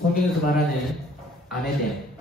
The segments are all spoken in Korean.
성경에서 말하는 아내됨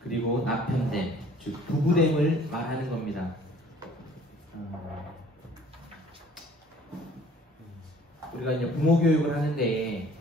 그리고 남편됨, 즉 부부됨을 말하는 겁니다. 우리가 이제 부모 교육을 하는데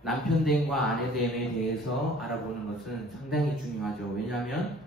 남편됨과 아내됨에 대해서 알아보는 것은 상당히 중요하죠. 왜냐하면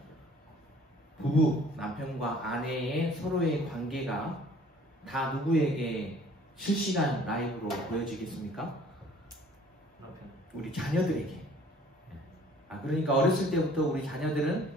부부, 남편과 아내의 서로의 관계가 다 누구에게 실시간 라이브로 보여지겠습니까? 우리 자녀들에게. 그러니까 어렸을 때부터 우리 자녀들은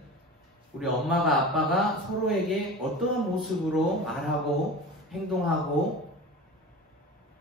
우리 엄마가 아빠가 서로에게 어떠한 모습으로 말하고 행동하고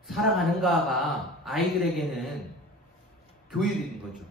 살아가는가가 아이들에게는 교육인 거죠.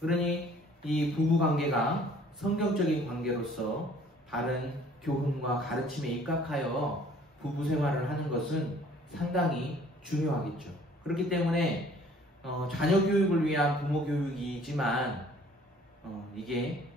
그러니 이 부부 관계가 성경적인 관계로서 바른 교훈과 가르침에 입각하여 부부 생활을 하는 것은 상당히 중요하겠죠. 그렇기 때문에 자녀 교육을 위한 부모 교육이지만 이게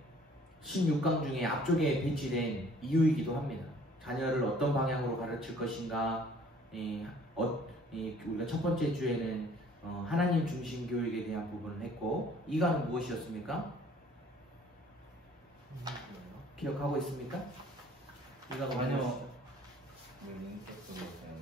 16강 중에 앞쪽에 배치된 이유이기도 합니다. 자녀를 어떤 방향으로 가르칠 것인가. 우리가 첫 번째 주에는 하나님 중심 교육에 대한 부분을 했고, 2강은 무엇이었습니까? 기억하고 있습니까? 2강은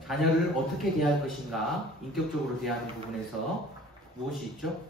자녀를 어떻게 대할 것인가, 인격적으로 대하는 부분에서 무엇이 있죠?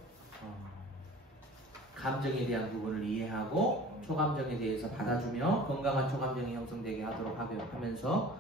감정에 대한 부분을 이해하고 초감정에 대해서 받아주며 건강한 초감정이 형성되게 하도록 하면서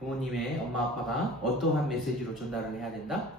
부모님의 엄마 아빠가 어떠한 메시지로 전달을 해야 된다?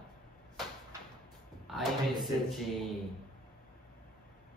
I 메시지,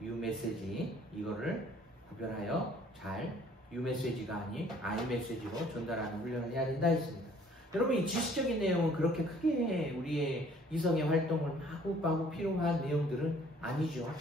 U 메시지, 이거를 구별하여 잘 U 메시지가 아닌 I 메시지로 전달하는 훈련을 해야 된다 했습니다. 여러분, 이 지식적인 내용은 그렇게 크게 우리의 이성의 활동을 마구마구 필요한 내용들은 아니죠.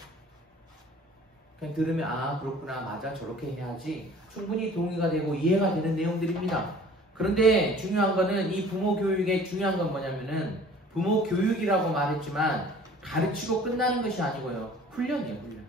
그냥 들으면 그렇구나, 맞아, 저렇게 해야지, 충분히 동의가 되고 이해가 되는 내용들입니다. 그런데 중요한 거는, 이 부모 교육의 중요한 건 뭐냐면은, 부모 교육이라고 말했지만 가르치고 끝나는 것이 아니고요, 훈련이에요, 훈련.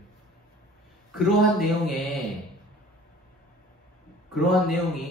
그러한 내용이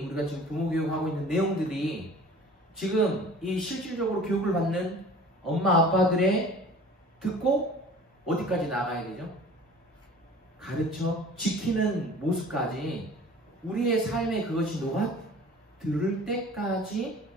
우리가 지금 부모 교육하고 있는 내용들이 지금 이 실질적으로 교육을 받는 엄마 아빠들의 듣고 어디까지 나가야 되죠? 가르쳐 지키는 모습까지 우리의 삶에 그것이 녹아 들을 때까지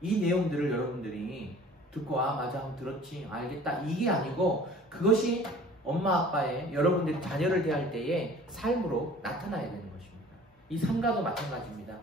이 내용들을 여러분들이 듣고 맞아, 들었지, 알겠다, 이게 아니고 그것이 엄마 아빠의 여러분들이 자녀를 대할 때의 삶으로 나타나야 되는 것입니다. 이 삶과도 마찬가지입니다.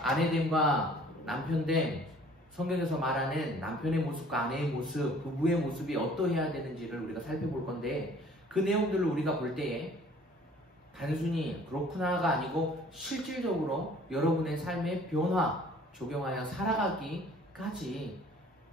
아내됨과 남편됨, 성경에서 말하는 남편의 모습과 아내의 모습, 부부의 모습이 어떠해야 되는지를 우리가 살펴볼 건데, 그 내용들을 우리가 볼 때에 단순히 그렇구나가 아니고 실질적으로 여러분의 삶의 변화, 적용하여 살아가기까지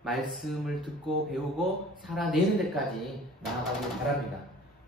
말씀을 듣고 배우고 살아내는 데까지 나아가길 바랍니다.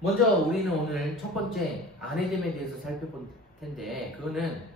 먼저 우리는 오늘 첫 번째 아내됨에 대해서 살펴볼 텐데, 그거는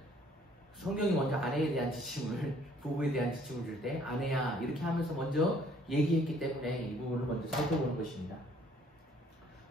성경이 먼저 아내에 대한 지침을, 부부에 대한 지침을 줄 때 아내야 이렇게 하면서 먼저 얘기했기 때문에 이 부분을 먼저 살펴보는 것입니다.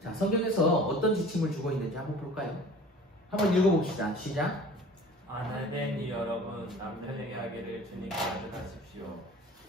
자, 성경에서 어떤 지침을 주고 있는지 한번 볼까요? 한번 읽어봅시다. 시작. 아내된 여러분, 남편에게 하기를 주님께 가르치십시오.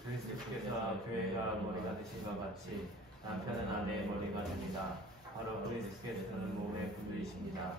그리스도께서 교회가 머리가 되신 것 같이 남편은 아내의 머리가 됩니다. 바로 그리스도께서는 몸의 군주이십니다.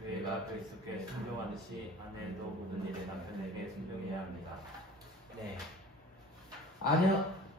교회가 그리스도께 순종하듯이 아내도 모든 일에 남편에게 순종해야 합니다. 네.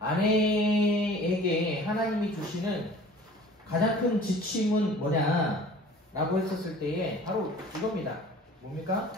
아내에게 하나님이 주시는 가장 큰 지침은 뭐냐? 라고 했었을 때에 바로 이겁니다. 뭡니까?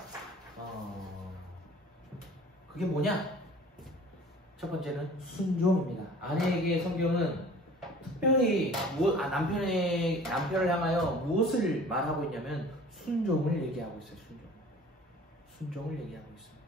그게 뭐냐? 첫 번째는 순종입니다. 아내에게 성경은 특별히 남편을 향하여 무엇을 말하고 있냐면 순종을 얘기하고 있어요. 순종을 얘기하고 있습니다.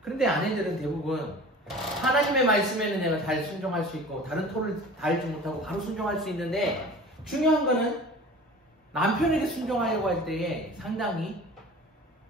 그런데 아내들은 대부분 하나님의 말씀에는 내가 잘 순종할 수 있고 다른 토를 달지 못하고 바로 순종할 수 있는데, 중요한 거는 남편에게 순종하려고 할 때에 상당히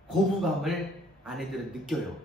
거부감을 아내들은 느껴요.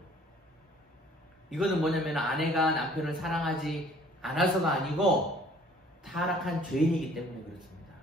이거는 뭐냐면 아내가 남편을 사랑하지 않아서가 아니고 타락한 죄인이기 때문에 그렇습니다.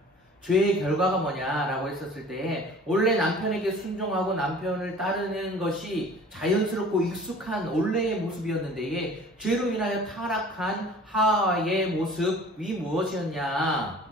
죄의 결과가 뭐냐라고 했었을 때, 원래 남편에게 순종하고 남편을 따르는 것이 자연스럽고 익숙한 원래의 모습이었는데, 죄로 인하여 타락한 하와의 모습이 무엇이었냐?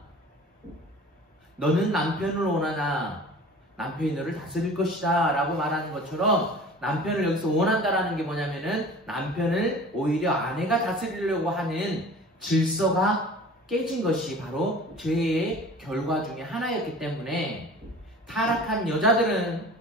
너는 남편을 원하나 남편이 너를 다스릴 것이다 라고 말하는 것처럼 남편을 여기서 원한다라는 게 뭐냐면은 남편을 오히려 아내가 다스리려고 하는 질서가 깨진 것이 바로 죄의 결과 중에 하나였기 때문에 타락한 여자들은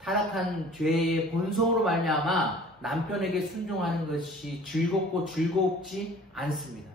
타락한 죄의 본성으로 말미암아 남편에게 순종하는 것이 즐겁고 즐겁지 않습니다.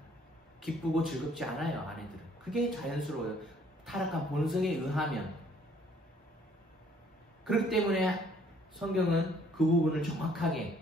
기쁘고 즐겁지 않아요. 아내들은. 그게 자연스러워요. 타락한 본성에 의하면. 그렇기 때문에 성경은 그 부분을 정확하게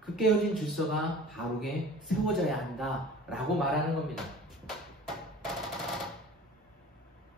그 깨어진 질서가 바르게 세워져야 한다라고 말하는 겁니다.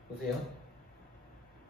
보세요.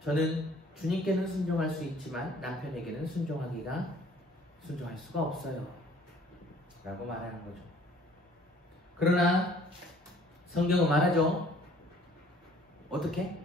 저는 주님께는 순종할 수 있지만 남편에게는 순종할 수가 없어요. 라고 말하는 거죠. 그러나 성경은 말하죠. 어떻게?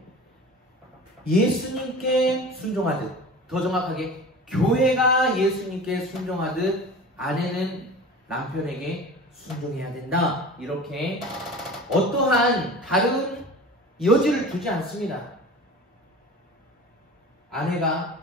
예수님께 순종하듯, 더 정확하게 교회가 예수님께 순종하듯 아내는 남편에게 순종해야 된다. 이렇게 어떠한 다른 여지를 두지 않습니다. 아내가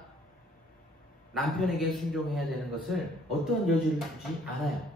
남편에게 순종해야 되는 것을 어떤 여지를 두지 않아요.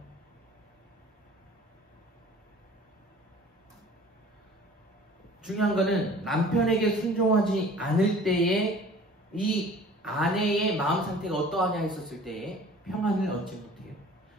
중요한 거는 남편에게 순종하지 않을 때에 이 아내의 마음 상태가 어떠하냐 했었을 때에 평안을 얻지 못해요.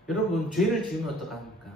여러분, 죄를 지으면 어떡합니까?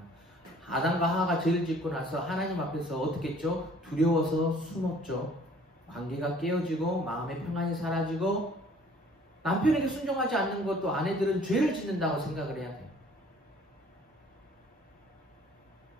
아담과 하와가 죄를 짓고 나서 하나님 앞에서 어떻게 했죠? 두려워서 숨었죠. 관계가 깨어지고 마음의 평안이 사라지고 남편에게 순종하지 않는 것도 아내들은 죄를 짓는다고 생각을 해야 돼요.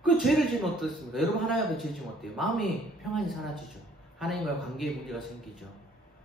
그 죄를 지면 어떻습니까? 여러분, 하나님 앞에 죄 지면 어때요? 마음이 평안이 사라지죠. 하나님과의 관계에 문제가 생기죠.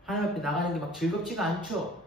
하나님 앞에 나가는 게 막 즐겁지가 않죠.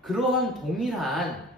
그러한 동일한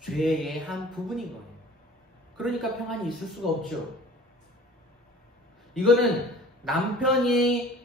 죄의 한 부분인 거예요. 그러니까 평안이 있을 수가 없죠. 이거는 남편의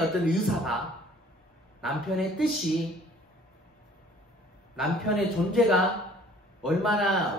어떤 의사가, 남편의 뜻이, 남편의 존재가 얼마나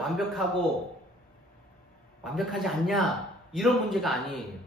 완벽하지 않냐, 이런 문제가 아니에요.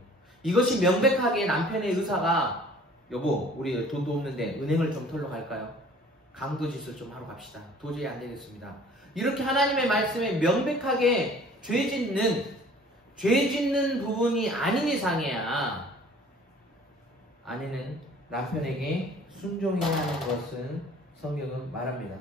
이것이 명백하게 남편의 의사가, 여보, 우리 돈도 없는데 은행을 좀 털러 갈까요? 강도짓을 좀 하러 갑시다. 도저히 안 되겠습니다. 이렇게 하나님의 말씀에 명백하게 죄 짓는 부분이 아닌 이상해야 아내는 남편에게 순종해야 하는 것은 성경은 말합니다.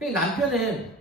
남편은,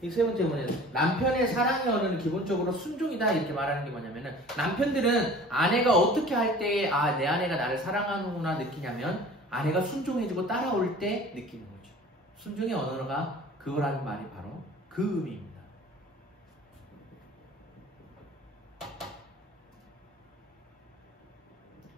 이 세 번째 뭐냐면 남편의 사랑의 언어는 기본적으로 순종이다 이렇게 말하는 게 뭐냐면은, 남편들은 아내가 어떻게 할 때 내 아내가 나를 사랑하는구나 느끼냐면 아내가 순종해주고 따라올 때 느끼는 거죠. 순종의 언어가 그거라는 말이 바로 그 의미입니다.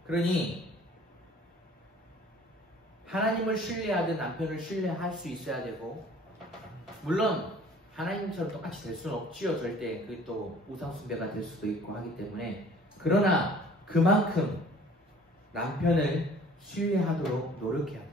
그러니 하나님을 신뢰하듯 남편을 신뢰할 수 있어야 되고, 물론 하나님처럼 똑같이 될 수는 없지요. 절대. 그게 또 우상숭배가 될 수도 있고 하기 때문에. 그러나 그만큼 남편을 신뢰하도록 노력해야 돼요.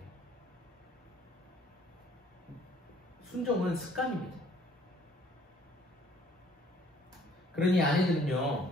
순종은 습관입니다. 그러니 아내들은요,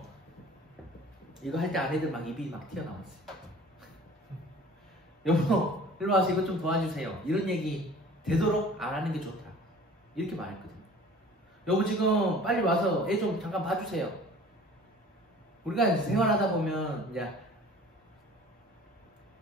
이거 할 때 아내들 막 입이 막 튀어나왔어요. 여보, 일로 와서 이거 좀 도와주세요. 이런 얘기 되도록 안 하는 게 좋다. 이렇게 말했거든요. 여보, 지금 빨리 와서 애 좀 잠깐 봐주세요. 우리가 생활하다 보면 이제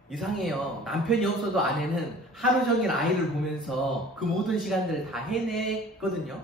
이상해요. 남편이 없어도 아내는 하루 종일 아이를 보면서 그 모든 시간들을 다 해냈거든요.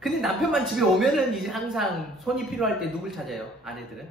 근데 남편만 집에 오면은 이제 항상 손이 필요할 때 누굴 찾아요? 아내들은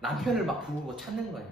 남편을 막 부르고 찾는 거예요.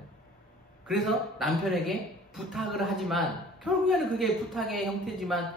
그래서 남편에게 부탁을 하지만 결국에는 그게 부탁의 형태지만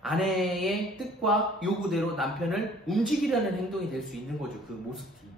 아내의 뜻과 요구대로 남편을 움직이려는 행동이 될 수 있는 거죠. 그 모습이.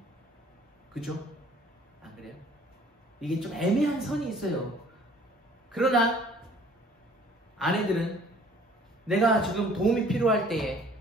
그죠? 안 그래요? 이게 좀 애매한 선이 있어요. 그러나 아내들은 내가 지금 도움이 필요할 때에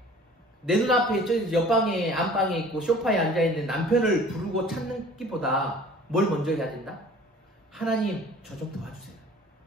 내 눈앞에 저 옆방에 안방에 있고 소파에 앉아있는 남편을 부르고 찾는 것보다 뭘 먼저 해야 된다? 하나님, 저 좀 도와주세요.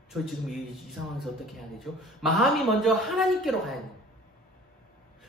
저 지금 이 상황에서 어떻게 해야 되죠? 마음이 먼저 하나님께로 가야 돼요.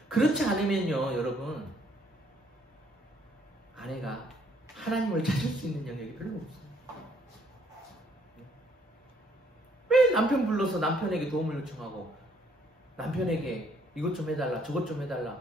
그렇지 않으면요, 여러분, 아내가 하나님을 찾을 수 있는 영역이 별로 없어요. 왜 남편 불러서 남편에게 도움을 요청하고 남편에게 이것 좀 해달라 저것 좀 해달라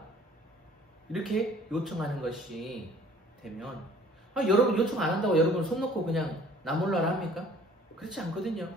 이렇게 요청하는 것이 되면 여러분 요청 안 한다고 여러분 손 놓고 그냥 나 몰라라 합니까? 그렇지 않거든요.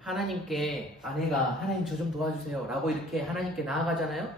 하나님께 아내가 하나님 저 좀 도와주세요 라고 이렇게 하나님께 나아가잖아요.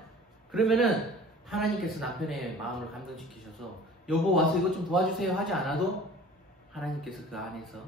그러면은 하나님께서 남편의 마음을 감동시키셔서 여보 와서 이것 좀 도와주세요 하지 않아도 하나님께서 그 안에서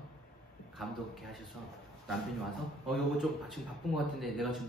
감동케 하셔서 남편이 와서 여보 좀 지금 바쁜 것 같은데 내가 지금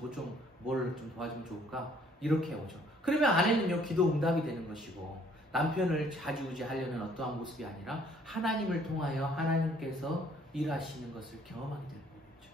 뭘 좀 도와주면 좋을까? 이렇게 오죠. 그러면 아내는요 기도 응답이 되는 것이고 남편을 좌지우지 하려는 어떠한 모습이 아니라 하나님을 통하여 하나님께서 일하시는 것을 경험하게 되는 거겠죠.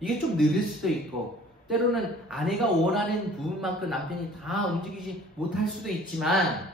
이게 좀 느릴 수도 있고 때로는 아내가 원하는 부분만큼 남편이 다 움직이지 못할 수도 있지만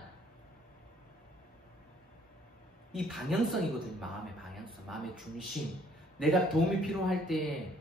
이 방향성이거든요. 마음의 방향성, 마음의 중심. 내가 도움이 필요할 때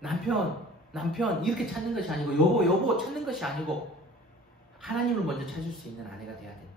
남편 이렇게 찾는 것이 아니고 여보 찾는 것이 아니고 하나님을 먼저 찾을 수 있는 아내가 돼야 된다.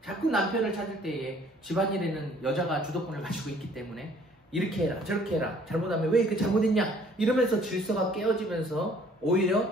자꾸 남편을 찾을 때에 집안일에는 여자가 주도권을 가지고 있기 때문에 이렇게 해라 저렇게 해라 잘못하면 왜 이렇게 잘못했냐 이러면서 질서가 깨어지면서 오히려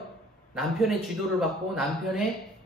남편의 지도를 받고 남편의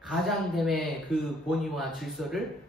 가장됨의 그 본의와 질서를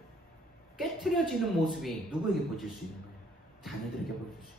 깨트려지는 모습이 누구에게 보여질 수 있는 거예요? 자녀들에게 보여줄 수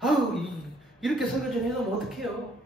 있는 거예요. 이렇게 설교 좀 해놓으면 어떡해요?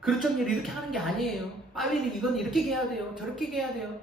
그릇 정리를 이렇게 하는 게 아니에요. 빨리 이건 이렇게 해야 돼요. 저렇게 해야 돼요.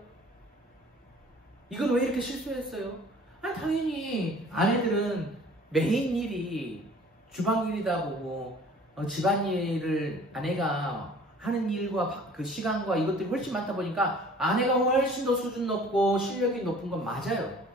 이건 왜 이렇게 실수했어요? 당연히 아내들은 메인 일이 주방일이다 보고 집안일을 아내가 하는 일과 그 시간과 이것들이 훨씬 많다 보니까 아내가 훨씬 더 수준 높고 실력이 높은 건 맞아요.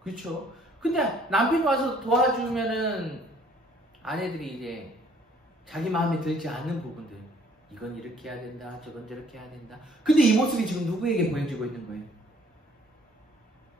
그렇죠? 근데 남편이 와서 도와주면은 아내들이 이제 자기 마음에 들지 않는 부분들 이건 이렇게 해야 된다 저건 저렇게 해야 된다. 근데 이 모습이 지금 누구에게 보여지고 있는 거예요?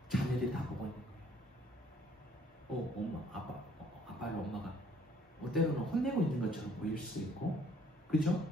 자녀들이 다 보고 있는 거예요. 엄마, 아빠를 엄마가 때로는 혼내고 있는 것처럼 보일 수 있고 그죠?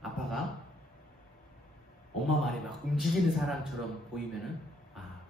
아빠가 엄마 말에 막 움직이는 사람처럼 보이면은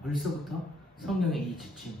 벌써부터 성령의 이 지침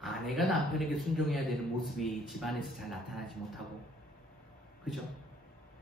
아내가 남편에게 순종해야 되는 모습이 집안에서 잘 나타나지 못하고 그죠?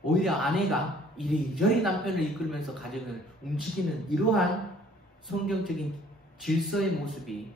오히려 아내가 이리저리 남편을 이끌면서 가정을 움직이는 이러한 성경적인 질서의 모습이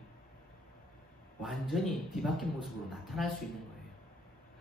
완전히 뒤바뀐 모습으로 나타날 수 있는 거예요.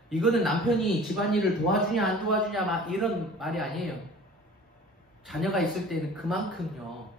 이거는 남편이 집안일을 도와주냐 안 도와주냐 이런 말이 아니에요. 자녀가 있을 때는 그만큼요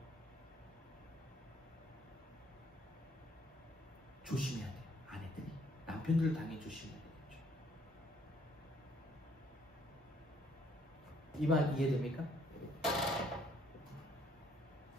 조심해야 돼요. 아내들이 남편들을 당연히 조심해야 되겠죠. 이 말 이해됩니까?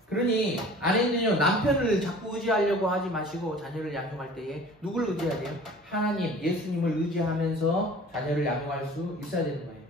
그러니 아내는요 남편을 자꾸 의지하려고 하지 마시고 자녀를 양육할 때에 누구를 의지해야 돼요? 하나님, 예수님을 의지하면서 자녀를 양육할 수 있어야 되는 거예요.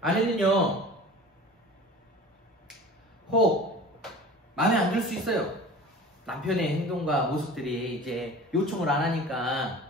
아내는요 혹 마음에 안 들 수 있어요. 남편의 행동과 모습들이 이제 요청을 안 하니까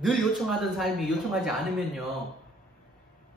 늘 요청하던 삶이 요청하지 않으면요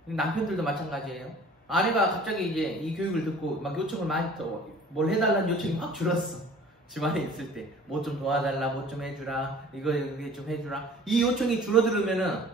남편들도 마찬가지예요. 아내가 갑자기 이제 이 교육을 듣고 막 요청을 많이 또 뭘 해달라는 요청이 막 줄었어. 집안에 있을 때 뭐 좀 도와달라, 뭐 좀 해주라, 이거 좀 해주라. 이 요청이 줄어들으면은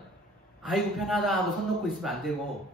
아이고 편하다 하고 손 놓고 있으면 안 되고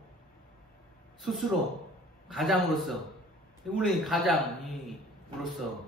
스스로 가장으로서 우리 가장으로서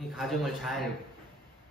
이 가정을 잘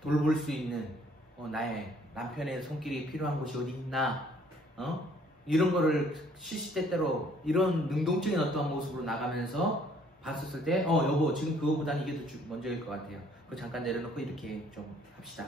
돌볼 수 있는 나의 남편의 손길이 필요한 곳이 어디 있나 이런 거를 시시때때로 이런 능동적인 어떠한 모습으로 나가면서 봤었을 때 여보 지금 그거보다는 이게 더 먼저일 것 같아요. 그거 잠깐 내려놓고 이렇게 좀 합시다.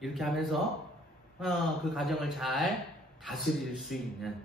이렇게 하면서 그 가정을 잘 다스릴 수 있는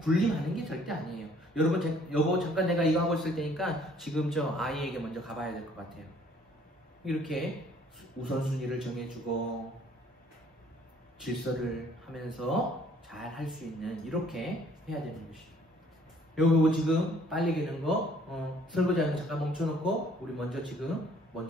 굴림하는 게 절대 아니에요. 여보 잠깐 내가 이거 하고 있을 테니까 지금 저 아이에게 먼저 가봐야 될 것 같아요. 이렇게 우선순위를 정해주고 질서를 하면서 잘 할 수 있는 이렇게 해야 되는 것이죠. 요거 지금 빨리 개는 거 설거지하는 거 잠깐 멈춰놓고 우리 먼저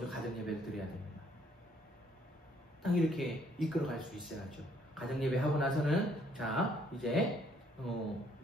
가정 예배를 드려야 됩니다. 딱 이렇게 이끌어갈 수 있어야죠. 가정 예배 하고 나서는 자 이제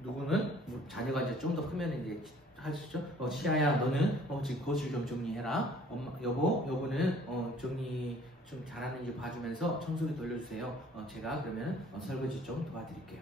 누구는 자녀가 이제 좀 더 크면 이제 하시죠. 시아야, 너는 지금 거실 좀 정리해라. 엄마, 여보는 정리 좀 잘하는지 봐주면서 청소기 돌려주세요. 제가 그러면 설거지 좀 도와드릴게요.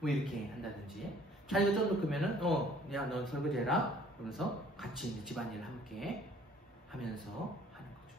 뭐 이렇게 한다든지. 자기가 좀 더 크면은 야, 넌 설거지해라. 그러면서 같이 이제 집안일을 함께 하면서 하는 거죠.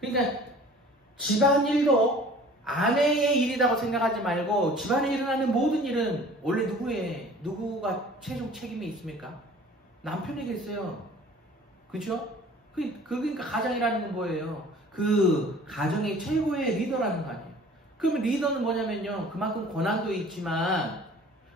그러니까 집안일도 아내의 일이라고 생각하지 말고 집안에 일어나는 모든 일은 원래 누구가 최종 책임이 있습니까? 남편에게 있어요. 그죠? 그러니까 가장이라는 건 뭐예요? 그 가정의 최고의 리더라는 거 아니에요. 그러면 리더는 뭐냐면요, 그만큼 권한도 있지만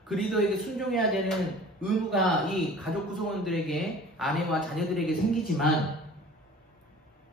그 리더에게 순종해야 되는 의무가 이 가족 구성원들에게, 아내와 자녀들에게 생기지만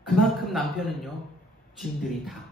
그만큼 남편은요, 짐들이 다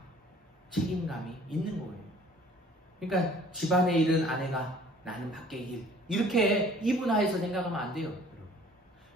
책임감이 있는 거예요. 그러니까 집안의 일은 아내가, 나는 밖의 일, 이렇게 이분화해서 생각하면 안 돼요.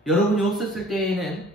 여러분이 없었을 때에는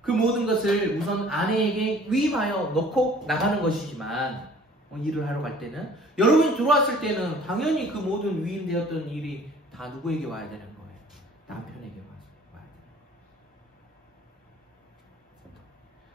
그 모든 것을 우선 아내에게 위임하여 놓고 나가는 것이지만, 일을 하러 갈 때는, 여러분이 들어왔을 때는 당연히 그 모든 위임되었던 일이 다 누구에게 와야 되는 거예요? 남편에게 와야 돼요.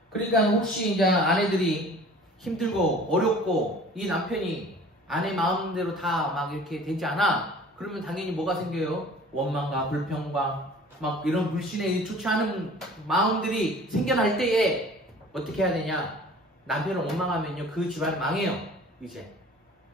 그러니까 혹시 이제 아내들이 힘들고 어렵고 이 남편이 아내 마음대로 다 막 이렇게 되지 않아, 그러면 당연히 뭐가 생겨요? 원망과 불평과 막 이런 불신에 좋지 않은 마음들이 생겨날 때에 어떻게 해야 되냐? 남편을 원망하면요, 그 집안이 망해요. 이제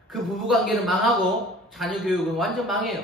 그 부부관계는 망하고 자녀 교육은 완전 망해요.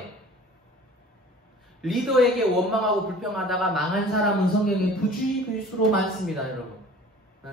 리더에게 원망하고 불평하다가 망한 사람은 성경에 부지글수록 많습니다, 여러분. 네?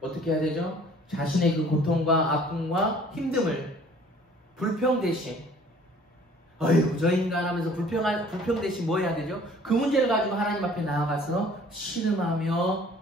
어떻게 해야 되죠? 자신의 그 고통과 아픔과 힘듦을 불평 대신, 어이구 저 인간 하면서 불평 대신 뭐 해야 되죠? 그 문제를 가지고 하나님 앞에 나아가서 신음하며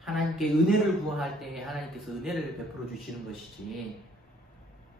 하나님께 은혜를 구할 때에 하나님께서 은혜를 베풀어 주시는 것이지,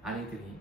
아내들이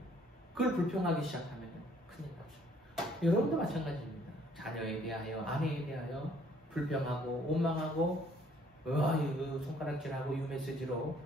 그걸 불평하기 시작하면 큰일 나죠. 여러분도 마찬가지입니다. 자녀에 대하여, 아내에 대하여 불평하고 원망하고 그 손가락질하고 유메시지로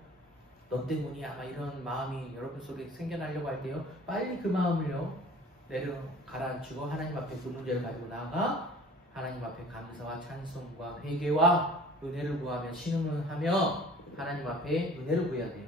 너 때문이야 아마 이런 마음이 여러분 속에 생겨나려고 할 때요, 빨리 그 마음을요 내려 가라앉히고 하나님 앞에 그 문제를 가지고 나아가 하나님 앞에 감사와 찬송과 회개와 은혜를 구하며 신음을 하며 하나님 앞에 은혜를 구해야 돼요.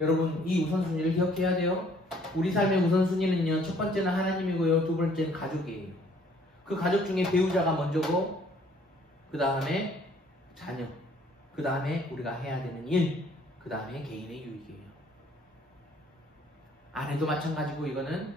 여러분, 이 우선순위를 기억해야 돼요. 우리 삶의 우선순위는요, 첫 번째는 하나님이고요, 두 번째는 가족이에요. 그 가족 중에 배우자가 먼저고, 그 다음에 자녀, 그 다음에 우리가 해야 되는 일, 그 다음에 개인의 유익이에요. 아내도 마찬가지고 이거는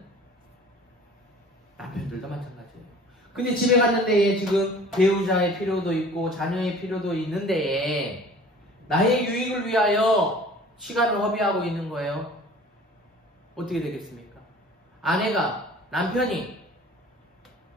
남편들도 마찬가지예요. 근데 집에 갔는데 지금 배우자의 필요도 있고 자녀의 필요도 있는데 나의 유익을 위하여 시간을 허비하고 있는 거예요. 어떻게 되겠습니까? 아내가, 남편이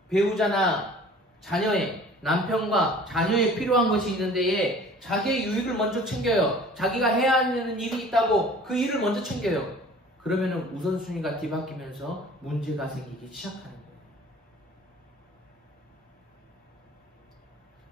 배우자나 자녀의, 남편과 자녀에 필요한 것이 있는데 자기의 유익을 먼저 챙겨요. 자기가 해야 하는 일이 있다고 그 일을 먼저 챙겨요. 그러면 우선순위가 뒤바뀌면서 문제가 생기기 시작하는 거예요.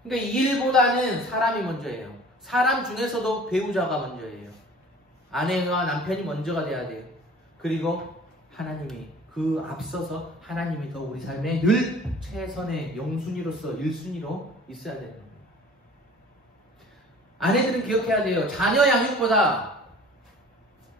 그러니까 일보다는 사람이 먼저예요. 사람 중에서도 배우자가 먼저예요. 아내와 남편이 먼저가 돼야 돼요. 그리고 하나님이 그 앞서서 하나님이 더 우리 삶에 늘 최선의 영순위로서 1순위로 있어야 되는 겁니다. 아내들은 기억해야 돼요. 자녀 양육보다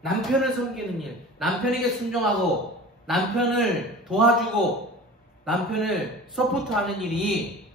남편을 섬기는 일, 남편에게 순종하고 남편을 도와주고 남편을 서포트하는 일이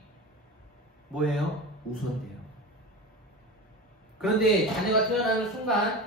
뭐예요? 우선돼요. 그런데 자녀가 태어나는 순간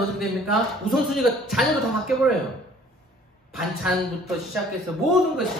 어떻게 됩니까? 우선순위가 자녀로 다 바뀌어버려요. 반찬부터 시작해서 모든 것이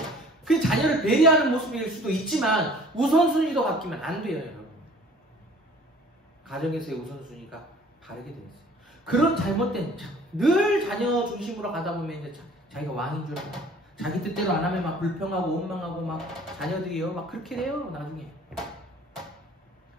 그 자녀를 배려하는 모습일 수도 있지만 우선순위도 바뀌면 안 돼요, 여러분. 가정에서의 우선순위가 다르게 되어 있어요. 그런 잘못된, 늘 자녀 중심으로 가다 보면 이제 자기가 왕인 줄 알고 자기 뜻대로 안 하면 막 불평하고 원망하고 막 자녀들이요 막 그렇게 돼요, 나중에.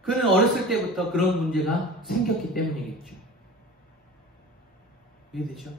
그는 어렸을 때부터 그런 문제가 생겼기 때문이겠죠. 이해되죠?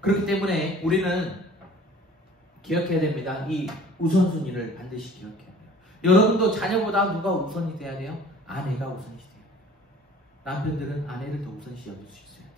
그렇기 때문에 우리는 기억해야 됩니다. 이 우선순위를 반드시 기억해야 돼요. 여러분도 자녀보다 누가 우선이 돼야 돼요? 아내가 우선이 돼요. 남편들은 아내를 더 우선시 여길 수 있어야 돼요.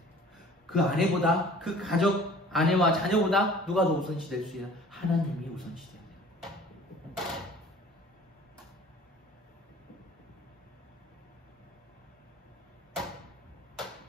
그 아내보다, 그 가족, 아내와 자녀보다 누가 더 우선시 될 수 있냐? 하나님이 우선시 돼야 돼요.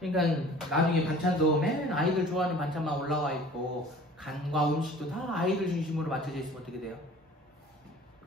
그러니까 나중에 반찬도 맨 아이들 좋아하는 반찬만 올라와 있고 간과 음식도 다 아이들 중심으로 맞춰져 있으면 어떻게 돼요?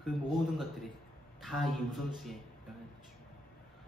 그 모든 것들이 다 이 우선순위에 영향을 미쳐요.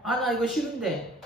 아, 나 이거 싫은데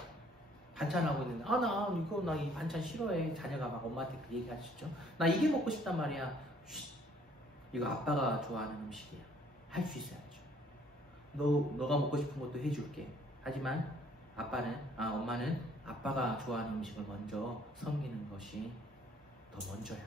반찬하고 있는데 나 이 반찬 싫어해. 자녀가 막 엄마한테 그 얘기하시죠. 나 이게 먹고 싶단 말이야. 쉿, 이거 아빠가 좋아하는 음식이야. 할 수 있어야죠. 너가 먹고 싶은 것도 해줄게. 하지만 엄마는 아빠가 좋아하는 음식을 먼저 섬기는 것이 더 먼저야.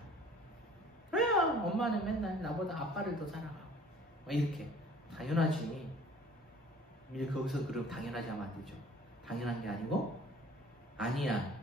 그래야 엄마는 맨날 나보다 아빠를 더 사랑하고 이렇게 당연하지. 거기서 그럼 당연하지 하면 안 되죠. 당연한 게 아니고 아니야.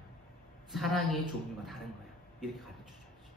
사랑의 종류가 다른 거야. 이렇게 가르쳐줘야지.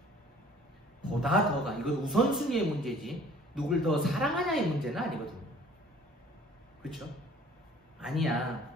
보다 더가 이건 우선순위의 문제지 누굴 더 사랑하냐의 문제는 아니거든. 그렇죠? 아니야.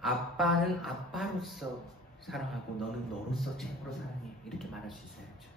아빠는 아빠로서 사랑하고 너는 너로서 최고로 사랑해. 이렇게 말할 수 있어야죠.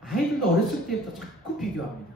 아이들도 어렸을 때부터 자꾸 비교합니다.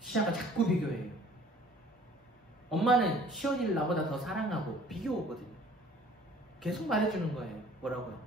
시아가 자꾸 비교해요. 엄마는 시연이를 나보다 더 사랑하고 비교거든요. 계속 말해주는 거예요. 뭐라고요?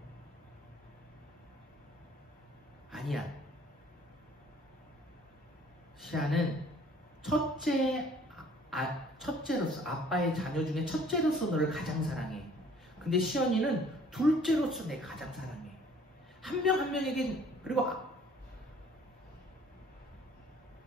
아니야. 시아는 첫째로서 아빠의 자녀 중에 첫째로서 너를 가장 사랑해. 근데 시연이는 둘째로서 내가 가장 사랑해. 한 명 한 명에게. 그리고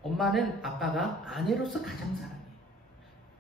엄마는 아빠가 아내로서 가장 사랑해.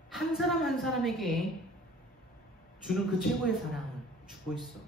한 사람 한 사람에게 주는 그 최고의 사랑을 주고 있어.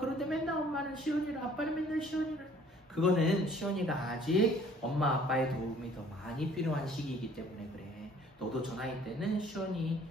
그런데 맨날 엄마는 시연이를, 아빠는 맨날 시연이를. 그거는 시연이가 아직 엄마 아빠의 도움이 더 많이 필요한 시기이기 때문에 그래. 너도 저 나이 때는 시연이만큼,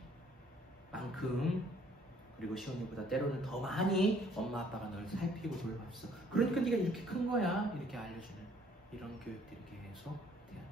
그리고 시연이보다 때로는 더 많이 엄마 아빠가 널 살피고 돌봤어. 그러니까 네가 이렇게 큰 거야. 이렇게 알려주는 이런 교육들이 계속 돼야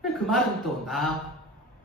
돼. 그 말은 또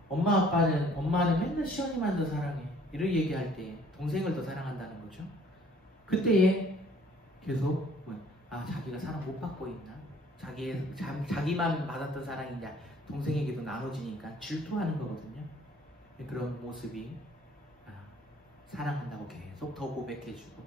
엄마는 맨날 시연이만 더 사랑해. 이런 얘기할 때 동생을 더 사랑한다는 거죠. 그때에 계속 자기가 사랑 못 받고 있나? 자기만 받았던 사랑이냐? 동생에게도 나눠지니까 질투하는 거거든요. 그런 모습이 사랑한다고 계속 더 고백해주고,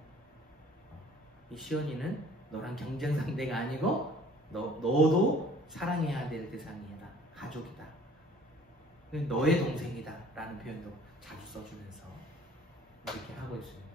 이 시연이는 너랑 경쟁 상대가 아니고 너도 사랑해야 될 대상이다. 가족이다. 너의 동생이다 라는 표현도 자주 써주면서 이렇게 하고 있습니다.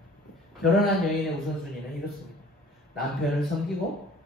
결혼한 여인의 우선순위는 이렇습니다. 남편을 섬기고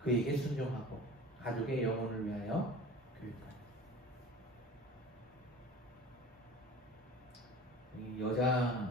그에게 순종하고 가족의 영혼을 위하여 교육하는. 이 여자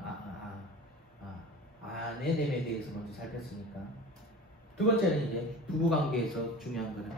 아내됨에 대해서 먼저 살폈으니까, 두 번째는 이제 부부관계에서 중요한 거는,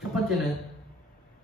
첫 번째는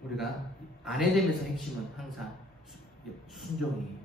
우리가 아내됨에서 핵심은 항상 순종이에요.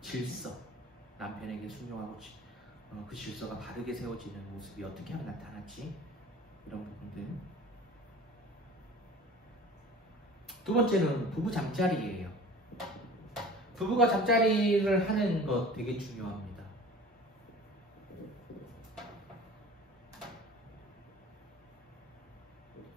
질서. 남편에게 순종하고 그 질서가 바르게 세워지는 모습이 어떻게 하면 나타났지? 이런 부분들. 두 번째는 부부 잠자리예요. 부부가 잠자리를 하는 것 되게 중요합니다.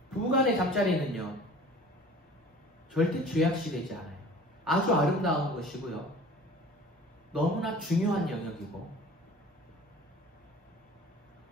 부부간의 잠자리는요, 절대 죄악시되지 않아요. 아주 아름다운 것이고요. 너무나 중요한 영역이고,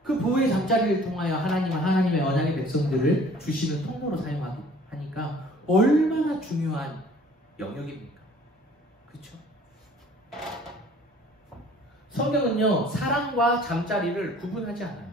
그 부부의 잠자리를 통하여 하나님의 언약의 백성들을 주시는 통로로 사용하니까 얼마나 중요한 영역입니까? 그렇죠? 성경은요, 사랑과 잠자리를 구분하지 않아요.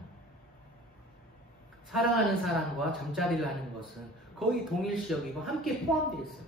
사랑하는 사람과 잠자리를 하는 것은 거의 동일시역이고 함께 포함되어 있어요.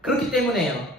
그렇기 때문에요,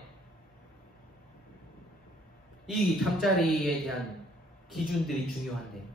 이 잠자리에 대한 기준들이 중요한데,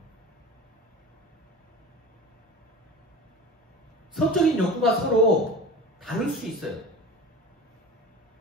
성적인 욕구가 서로 다를 수 있어요.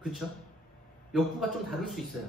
그렇죠? 욕구가 좀 다를 수 있어요.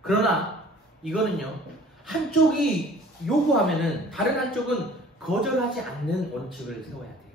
그러나 이거는요, 한쪽이 요구하면은 다른 한쪽은 거절하지 않는 원칙을 세워야 돼요.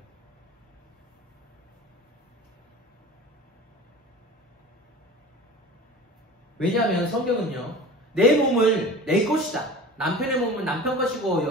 왜냐하면 성경은요, 내 몸을 내 것이다. 남편의 몸은 남편 것이고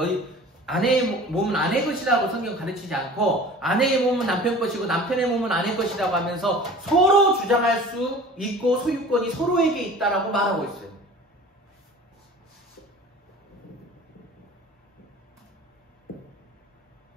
아내의 몸은 아내 것이라고 성경 가르치지 않고, 아내의 몸은 남편 것이고 남편의 몸은 아내 것이라고 하면서 서로 주장할 수 있고 소유권이 서로에게 있다라고 말하고 있어요.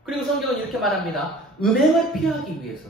그리고 성경은 이렇게 말합니다. 음행을 피하기 위해서,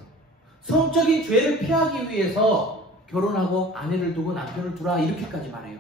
성적인 죄를 피하기 위해서 결혼하고 아내를 두고 남편을 두라, 이렇게까지 말해요.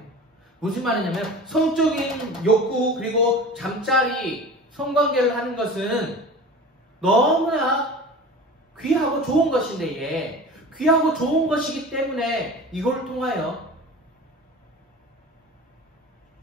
무슨 말이냐면 성적인 욕구 그리고 잠자리, 성관계를 하는 것은 너무나 귀하고 좋은 것인데, 귀하고 좋은 것이기 때문에 이걸 통하여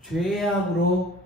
죄악으로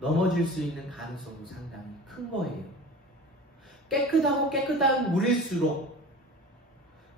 넘어질 수 있는 가능성도 상당히 큰 거예요. 깨끗하고 깨끗한 물일수록,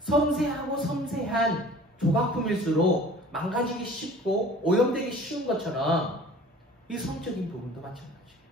섬세하고 섬세한 조각품일수록 망가지기 쉽고 오염되기 쉬운 것처럼 이 성적인 부분도 마찬가지예요.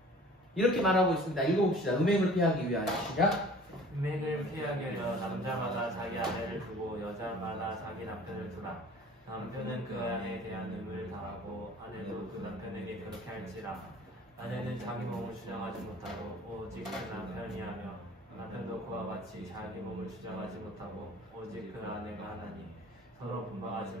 이렇게 말하고 있습니다. 읽어봅시다. 음행을 피하기 위하여. 시작. 음행을 피하기 위하여 남자마다 자기 아내를 두고 여자마다 자기 남편을 두라. 남편은 그 아내에 대한 음을 다하고 아내도 그 남편에게 그렇게 할지라. 아내는 자기 몸을 주장하지 못하고 오직 그 남편이 하며, 남편도 그와 같이 자기 몸을 주장하지 못하고 오직 그 아내가 하나니, 서로 분방하지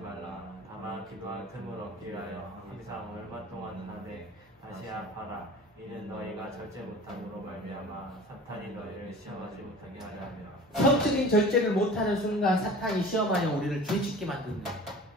말라. 다만 기도할 틈을 얻기 위하여 항상 얼마 동안 하되 다시 아파라. 이는 너희가 절제 못함으로 말미암아 사탄이 너희를 시험하지 못하게 하려 하며. 성적인 절제를 못하는 순간 사탄이 시험하여 우리를 죄짓게 만드는,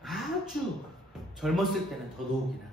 아주 젊었을 때는 더더욱이나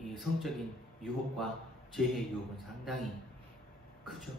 이 성적인 유혹과 죄의 유혹은 상당히 크죠.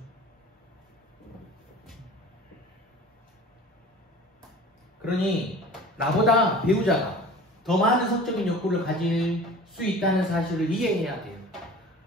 그러니 나보다 배우자가 더 많은 성적인 욕구를 가질 수 있다는 사실을 이해해야 돼요.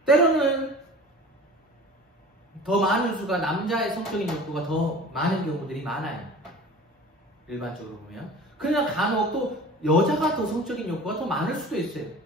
때로는 더 많은 수가, 남자의 성적인 욕구가 더 많은 경우들이 많아요. 일반적으로 보면. 그러나 간혹 또 여자가 더 성적인 욕구가 더 많을 수도 있어요.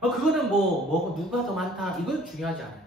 그거는 누가 더 많다, 이건 중요하지 않아요.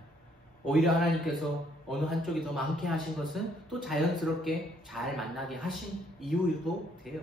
오히려 하나님께서 어느 한쪽이 더 많게 하신 것은 또 자연스럽게 잘 만나게 하신 이유도 돼요.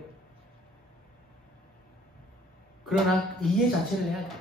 그러나 이해 자체를 해야 돼요.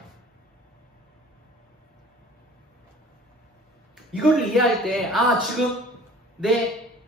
이거를 이해할 때, 지금 내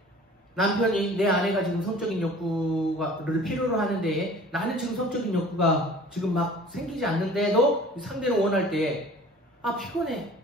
남편이, 내 아내가 지금 성적인 욕구를 필요로 하는데 나는 지금 성적인 욕구가 지금 막 생기지 않는데도 상대를 원할 때, 피곤해,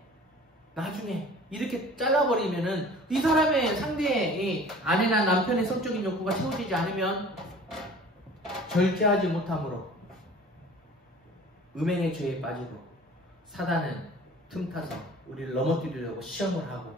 나중에, 이렇게 잘라버리면은 이 사람의 상대의 아내나 남편의 성적인 욕구가 채워지지 않으면 절제하지 못함으로 음행의 죄에 빠지고 사단은 틈타서 우리를 넘어뜨리려고 시험을 하고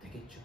되겠죠.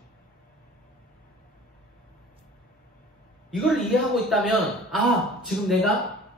이걸 이해하고 있다면, 지금 내가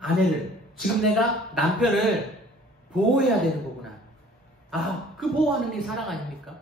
아내를, 지금 내가 남편을 보호해야 되는 거구나. 그 보호하는 게 사랑 아닙니까?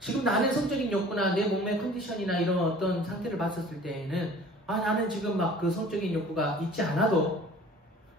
지금 나는 성적인 욕구나 내 몸의 컨디션이나 이런 어떤 상태를 봤었을 때에는 나는 지금 막 그 성적인 욕구가 있지 않아도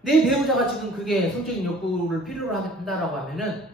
내 배우자가 지금 그게 성적인 욕구를 필요로 한다라고 하면은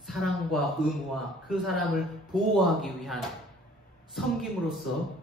사랑과 의무와 그 사람을 보호하기 위한 섬김으로써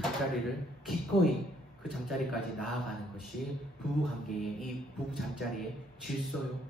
잠자리를 기꺼이 그 잠자리까지 나아가는 것이 부부관계의, 이 부부 잠자리의 질서요,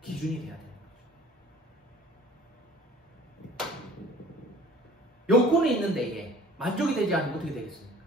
기준이 돼야 되는 거죠. 욕구는 있는데 이게 만족이 되지 않으면 어떻게 되겠습니까?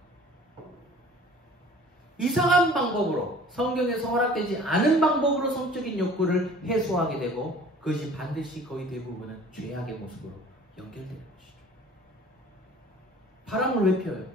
이상한 방법으로, 성경에서 허락되지 않은 방법으로 성적인 욕구를 해소하게 되고 그것이 반드시 거의 대부분은 죄악의 모습으로 연결되는 것이죠. 바람을 왜 펴요?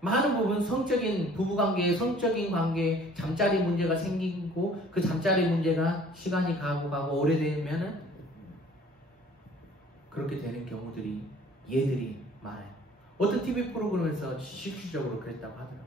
많은 부분 성적인 부부관계에, 성적인 관계에 잠자리 문제가 생기고 그 잠자리 문제가 시간이 가고 오래되면은 그렇게 되는 경우들이, 예들이 많아요. 어떤 TV 프로그램에서 실질적으로 그랬다고 하더라고요.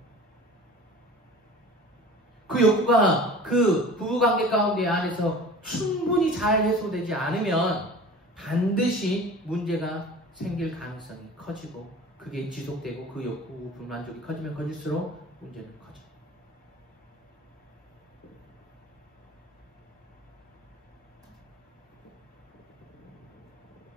그 욕구가 그 부부관계 가운데 안에서 충분히 잘 해소되지 않으면 반드시 문제가 생길 가능성이 커지고 그게 지속되고 그 욕구 불만족이 커지면 커질수록 문제는 커져요.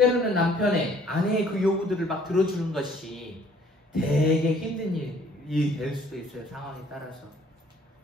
때로는 남편의, 아내의 그 요구들을 막 들어주는 것이 되게 힘든 일이 될 수도 있어요. 상황에 따라서.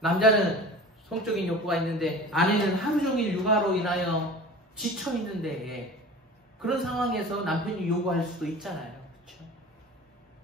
남자는 성적인 욕구가 있는데 아내는 하루 종일 육아로 인하여 지쳐 있는데 그런 상황에서 남편이 요구할 수도 있잖아요. 그렇죠?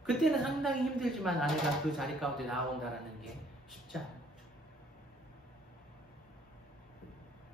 그때는 상당히 힘들지만 아내가 그 자리 가운데 나온다는 게 쉽지 않아요.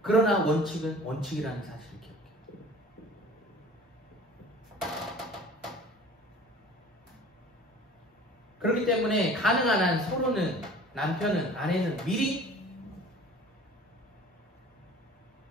그러나 원칙은 원칙이라는 사실을 기억해요. 그렇기 때문에 가능한 한 서로는, 남편은, 아내는 미리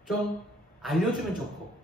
좀 알려주면 좋고,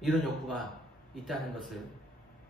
이런 욕구가 있다는 것을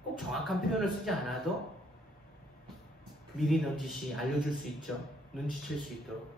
꼭 정확한 표현을 쓰지 않아도 미리 넌지시 알려줄 수 있죠. 눈치챌 수 있도록.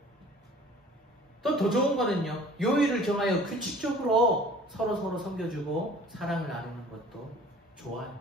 또 더 좋은 거는요, 요일을 정하여 규칙적으로 서로 섬겨주고 사랑을 나누는 것도 좋아요.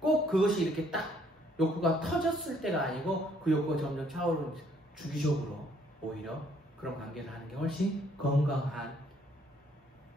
꼭 그것이 이렇게 딱 욕구가 터졌을 때가 아니고 그 욕구가 점점 차오르는 주기적으로 오히려 그런 관계를 하는 게 훨씬 건강한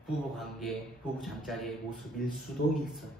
부부관계, 부부 잠자리의 모습일 수도 있어요.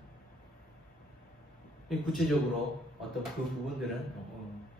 구체적으로 어떤 그 부분들은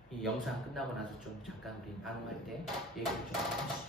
이 영상 끝나고 나서 좀 잠깐 우리 나눔할 때 얘기를 좀 해주시죠.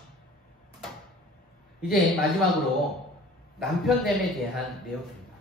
이제 마지막으로 남편됨에 대한 내용입니다.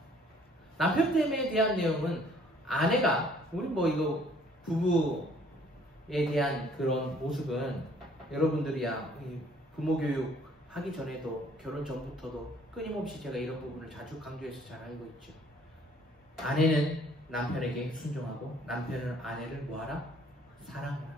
남편됨에 대한 내용은 아내가, 우리 뭐 이거 부부에 대한 그런 모습은 여러분들이야 부모 교육 하기 전에도 결혼 전부터도 끊임없이 제가 이런 부분을 자주 강조해서 잘 알고 있죠. 아내는 남편에게 순종하고 남편은 아내를 뭐하라? 사랑하라.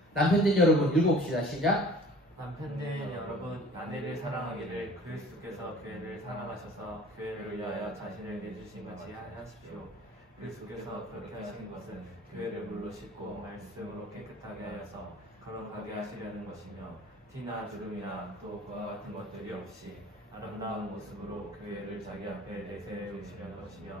남편된 여러분 읽어봅시다. 시작. 남편된 여러분, 아내를 사랑하기를 그리스도께서 교회를 사랑하셔서 교회를 위하여 자신을 내주신 같이 하십시오. 그리스도께서 그렇게 하신 것은 교회를 물로 씻고 말씀으로 깨끗하게 하여서 거룩하게 하시려는 것이며 티나 주름이나 또 그와 같은 것들이 없이 아름다운 모습으로 교회를 자기 앞에 내세우시려는 것이며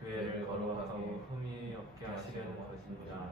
교회를 거룩하고 흠이 없게 하시려는 것입니다.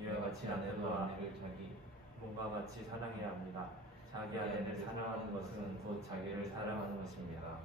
이와 같이 남편도 아내를 자기 몸과 같이 사랑해야 합니다. 자기 아내를 사랑하는 것은 곧 자기를 사랑하는 것입니다.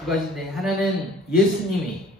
두 가지인데, 하나는 예수님이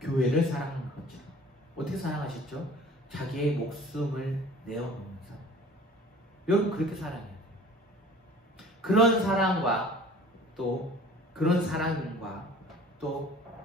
교회를 사랑하는 거죠. 어떻게 사랑하셨죠? 자기의 목숨을 내어놓으면서. 여러분 그렇게 사랑해야 돼요. 그런 사랑과 또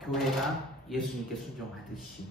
교회가 예수님께 순종하듯이,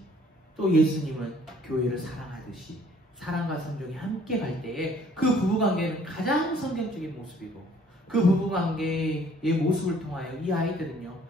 또 예수님은 교회를 사랑하듯이 사랑과 순종이 함께 갈 때에 그 부부관계는 가장 성경적인 모습이고, 그 부부관계의 모습을 통하여 이 아이들은요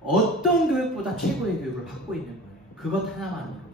어떤 교육보다 최고의 교육을 받고 있는 거예요. 그것 하나만으로도.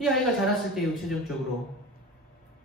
이 아이가 자랐을 때 육체적으로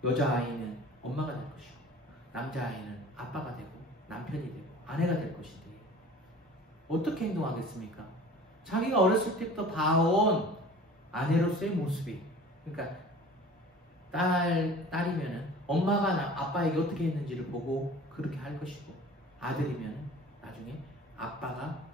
여자아이는 엄마가 될 것이고 남자아이는 아빠가 되고 남편이 되고 아내가 될 것인데 어떻게 행동하겠습니까? 자기가 어렸을 때부터 봐온 아내로서의 모습이, 그러니까 딸이면은 엄마가 아빠에게 어떻게 했는지를 보고 그렇게 할 것이고, 아들이면 나중에 아빠가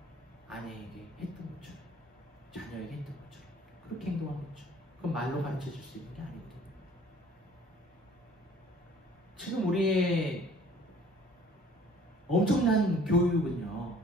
아내에게 했던 것처럼, 자녀에게 했던 것처럼 그렇게 행동하겠죠. 그건 말로 가르쳐 줄 수 있는 게 아니거든요. 지금 우리의 엄청난 교육은요,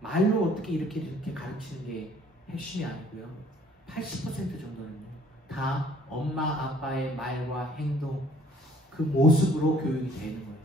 말로 어떻게 이렇게 가르치는 게 핵심이 아니고요. 80% 정도는요, 다 엄마 아빠의 말과 행동, 그 모습으로 교육이 되는 거예요.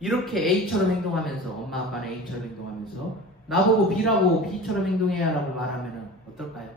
이렇게 A처럼 행동하면서, 엄마 아빠는 A처럼 행동하면서 나보고 B라고 B처럼 행동해야 라고 말하면 어떨까요?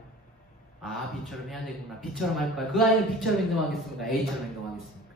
아, B처럼 해야 되구나. B처럼 할 거야. 그 아이는 B처럼 행동하겠습니까? A처럼 행동하겠습니까?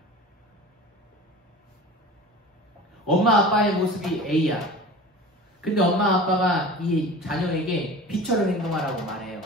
엄마 아빠의 모습이 A야. 근데 엄마 아빠가 이 자녀에게 B처럼 행동하라고 말해요.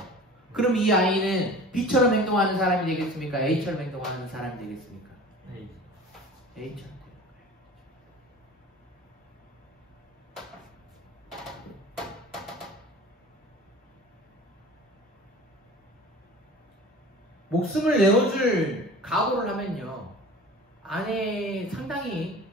그럼 이 아이는 B처럼 행동하는 사람이 되겠습니까? A처럼 행동하는 사람이 되겠습니까? A처럼 되는 거예요. 목숨을 내어줄 각오를 하면요, 아내 상당히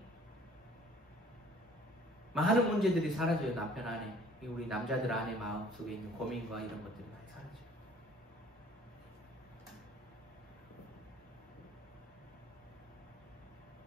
많은 문제들이 사라져요. 남편 안에, 우리 남자들 안에 마음속에 있는 고민과 이런 것들이 많이 사라져요.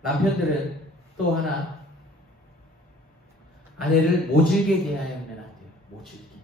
남편들은 또 하나 아내를 모질게 대하면 안 돼요. 모질게.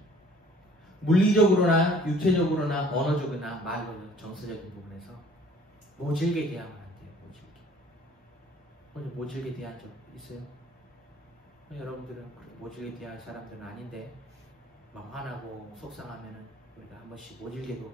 물리적으로나 육체적으로나 언어적으로나 말로나 정서적인 부분에서 모질게 대하면 안 돼요. 모질게. 오늘 모질게 대한 적 있어요? 여러분들은 모질게 대할 사람들은 아닌데 막 화나고 속상하면은 우리가 한 번씩 모질게도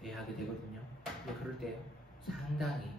대하게 되거든요. 근데 그럴 때 상당히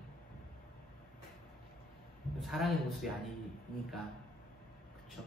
사랑의 모습이 아니니까, 그쵸?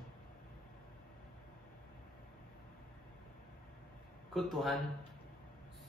그것 또한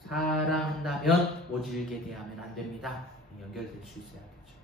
사랑한다면 모질게 대하면 안 됩니다. 연결될 수 있어야 되죠.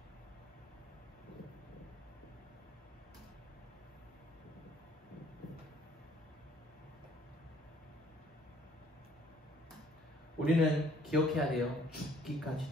우리는 기억해야 돼요. 죽기까지.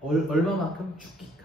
얼마만큼? 죽기까지.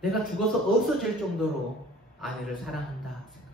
내가 죽어서 없어질 정도로 아내를 사랑한다 생각하세요.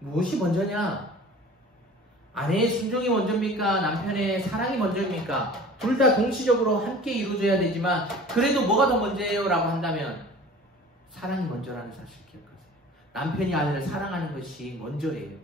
무엇이 먼저냐? 아내의 순종이 먼저입니까? 남편의 사랑이 먼저입니까? 둘 다 동시적으로 함께 이루어져야 되지만 그래도 뭐가 더 먼저예요? 라고 한다면 사랑이 먼저라는 사실 기억하세요. 남편이 아내를 사랑하는 것이 먼저예요.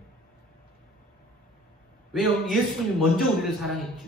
왜요? 예수님이 먼저 우리를 사랑했죠.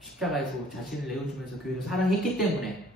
십자가에서 자신을 내어주면서 교회를 사랑했기 때문에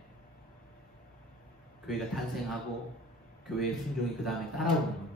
교회가 탄생하고 교회의 순종이 그 다음에 따라오는 겁니다.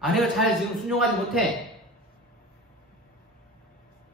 아내가 잘 지금 순종하지 못해.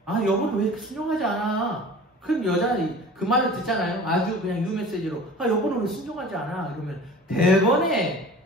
아, 여보는 왜 이렇게 순종하지 않아? 그럼 여자 그 말을 듣잖아요. 아주 그냥 유메시지로. 아, 여보는 왜 순종하지 않아? 그러면 대번에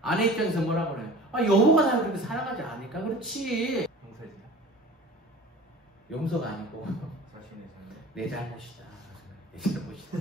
아내 입장에서 뭐라 그래요? 아, 여보가 나를 그렇게 사랑하지 않으니까 그렇지. 용서해주자. 용서가 아니고 자신의 잘못. 내 잘못이다. 내 잘못이다.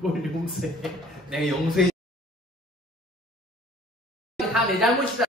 뭘 용서해? 내가 용서해. 다 내 잘못이다.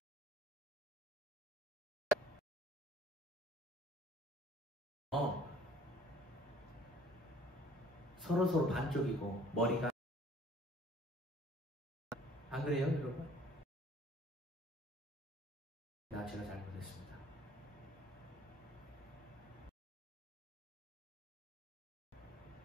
서로 반쪽이고 머리가 안 그래요, 여러분? 제가 잘못했습니다.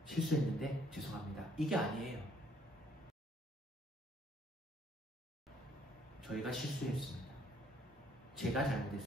실수했는데 죄송합니다. 이게 아니에요. 저희가 실수했습니다. 제가 잘못했습니다.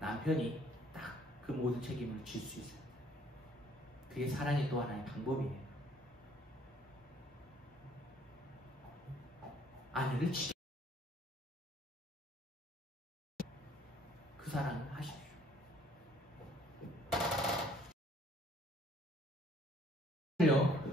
남편이 딱 그 모든 책임을 질 수 있어요. 그게 사랑의 또 하나의 방법이에요. 아내를 지켜 그 사랑을 하십시오.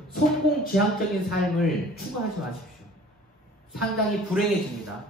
성공지향적인 삶을 추구하지 마십시오. 상당히 불행해집니다.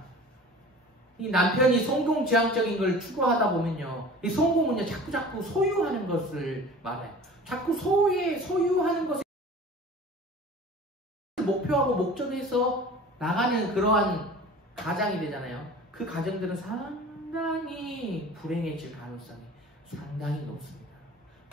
이 남편이 성공지향적인 걸 추구하다 보면요, 이 성공은요 자꾸 소유하는 것을 말해요. 자꾸 소유하는 것을 목표하고 목적에서 나가는 그러한 가장이 되잖아요. 그 가정들은 상당히 불행해질 가능성이 상당히 높습니다.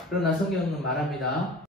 그러나 성경은 말합니다.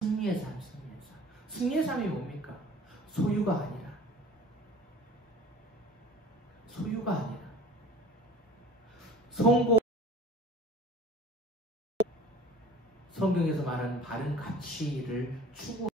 승리의 삶. 승리의 삶이 뭡니까? 소유가 아니라 성공. 성경에서 말하는 바른 가치를 추구.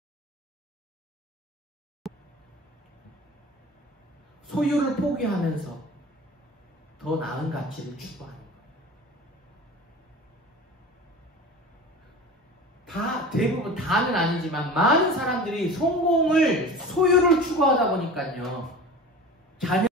소유를 포기하면서 더 나은 가치를 추구하는 거예요. 대부분 다는 아니지만 많은 사람들이 성공을, 소유를 추구하다 보니까요, 자녀는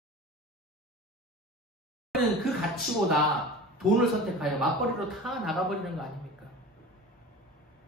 그 가치보다 돈을 선택하여 맞벌이로 다 나가버리는 거 아닙니까?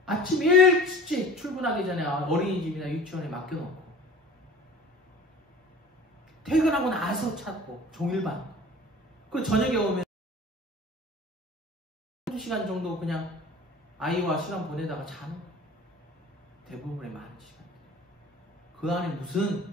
아침 일찍 출근하기 전에 어린이집이나 유치원에 맡겨놓고 퇴근하고 나서 찾고 종일반. 그 저녁에 오면 1시간 정도 그냥 아이와 시간 보내다가 자는 거예요. 대부분의 많은 시간들. 그 안에 무슨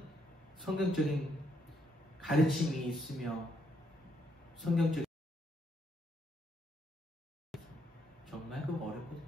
성경적인 가르침이 있으며 성경적인 정말 그거 어렵거든요.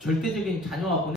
절대적인 자녀와 보내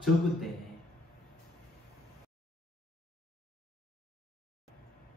적은데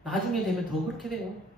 나중에 되면 더 그렇게 돼요.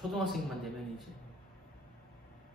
초등학생만 되면 이제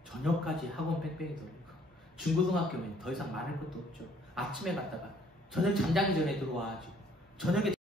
저녁까지 학원 빽빽이 돌리고, 중고등학교면 더 이상 말할 것도 없죠. 아침에 갔다가 저녁 잠자기 전에 들어와가지고 저녁에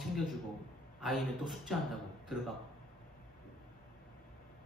챙겨주고, 아이는 또 숙제한다고 들어가고,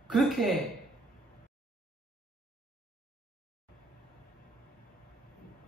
그렇게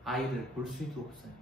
아이를 볼 수도 없어요.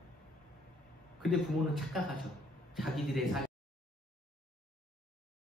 근데 부모는 착각하죠. 자기들의 삶,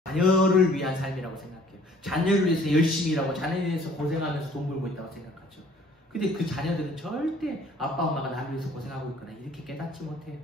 자녀를 위한 삶이라고 생각해요. 자녀를 위해서 열심히 일하고 자녀를 위해서 고생하면서 돈 벌고 있다고 생각하죠. 근데 그 자녀들은 절대 아빠 엄마가 나를 위해서 고생하고 있거나 이렇게 깨닫지 못해요.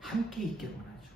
함께 있기를 원하죠.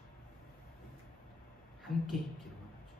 함께 있기를 원하죠.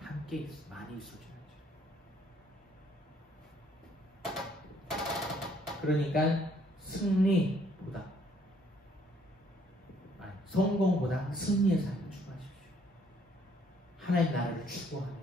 함께 많이 있어줘야죠. 그러니까 승리보다, 성공보다 승리의 삶을 추구하십시오. 하나님 나라를 추구하며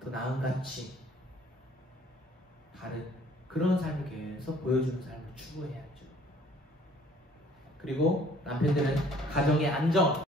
더 나은 가치, 다른 그런 삶을 계속 보여주는 삶을 추구해야죠. 그리고 남편들은 가정의 안정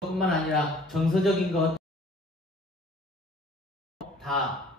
뿐만 아니라 정서적인 것 다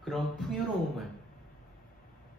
그런 풍요로움을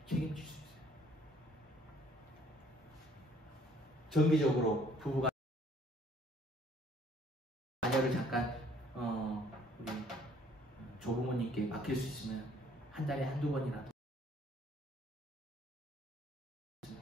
책임질 수 있어요. 정기적으로 부부가 자녀를 잠깐 우리 조부모님께 맡길 수 있으면 한 달에 한두 번이라도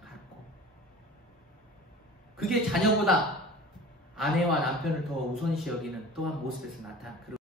갖고, 그게 자녀보다 아내와 남편을 더 우선시 여기는 또한 모습에서 나타난 그런,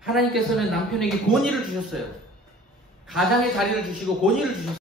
하나님께서는 남편에게 권위를 주셨어요. 가장의 자리를 주시고 권위를 주셨어요.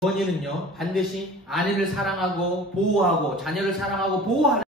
권위는요, 반드시 아내를 사랑하고 보호하고 자녀를 사랑하고 보호하는,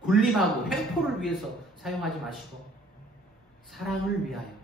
군림하고 횡포를 위해서 사용하지 마시고 사랑을 위하여,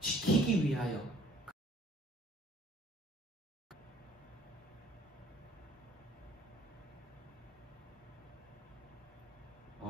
지키기 위하여,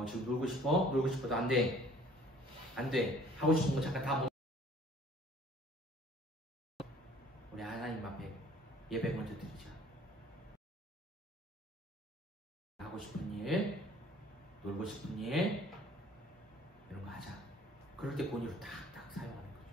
지금 놀고 싶어도 안 돼. 하고 싶은 거 잠깐 다 우리 하나님 앞에 예배 먼저 드리자. 하고 싶은 일, 놀고 싶은 일, 이런 거 하자. 그럴 때 권위로 탁탁 사용하는 거죠.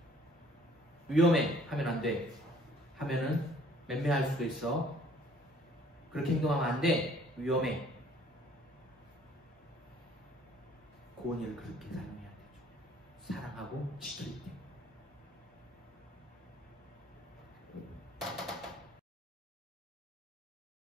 위험해 하면 안 돼. 하면은 맴매할 수도 있어. 그렇게 행동하면 안 돼. 위험해. 권위를 그렇게 사용해야 되죠. 사랑하고 지킬 때.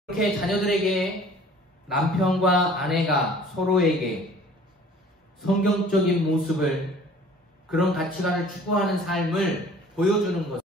이렇게 자녀들에게 남편과 아내가 서로에게 성경적인 모습을, 그런 가치관을 추구하는 삶을 보여주는 것,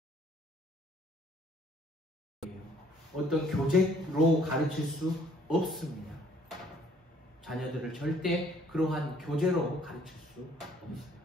어떤 교재로 가르칠 수 없습니다. 자녀들을 절대 그러한 교재로 가르칠 수 없어요.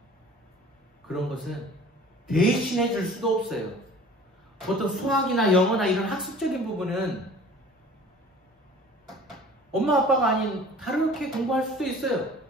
그런 것은 대신해 줄 수도 없어요. 어떤 수학이나 영어나 이런 학습적인 부분은 엄마 아빠가 아닌 다르게 공부할 수도 있어요.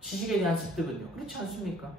지식에 대한 습득은요. 그렇지 않습니까?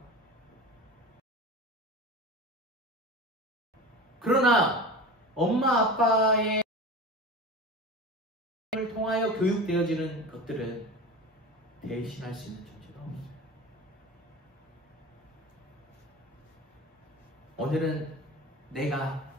그러나 엄마 아빠의 을 통하여 교육되어지는 것들은 대신할 수 있는 존재가 없어요. 오늘은 내가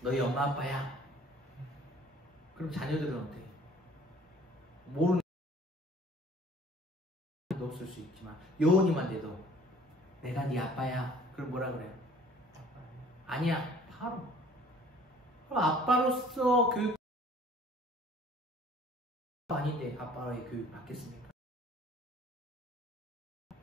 너희 엄마 아빠야. 그럼 자녀들은 어때? 모르는 도 없을 수 있지만 여원이만 돼도 내가 네 아빠야. 그럼 뭐라 그래요? 아니야. 바로. 그럼 아빠로서 교육 아닌데 아빠의 교육 받겠습니까?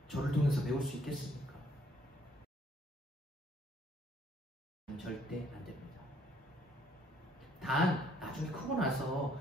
저를 통해서 배울 수 있겠습니까? 절대 안 됩니다. 단 나중에 크고 나서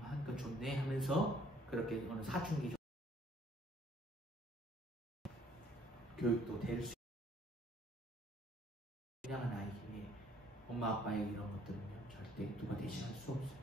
하니까 좋네 하면서 그렇게 어느 사춘기 교육도 될 수 사랑하는 아이에게 엄마 아빠에게 이런 것들은요 절대 누가 대신할 수 없어요.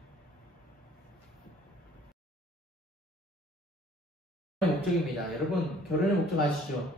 목적입니다. 여러분 결혼의 목적 아시죠?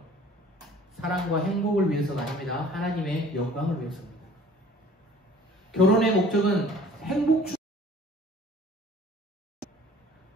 사랑과 행복을 위해서가 아닙니다. 하나님의 영광을 위해서입니다. 결혼의 목적은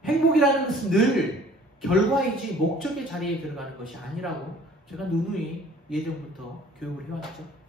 행복이라는 것은 늘 결과이지 목적의 자리에 들어가는 것이 아니라고 제가 누누이 예전부터 교육을 해왔죠.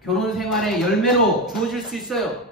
결혼 생활의 열매로 주어질 수 있어요.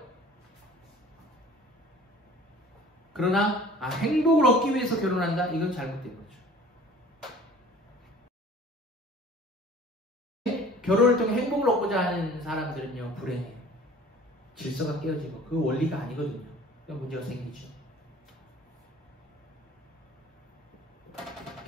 그러나 행복을 얻기 위해서 결혼한다? 이건 잘못된 거죠. 결혼을 통해 행복을 얻고자 하는 사람들은요 불행해요. 질서가 깨어지고 그 원리가 아니거든요. 그러니까 문제가 생기죠.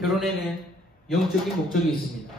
결혼에는 영적인 목적이 있습니다.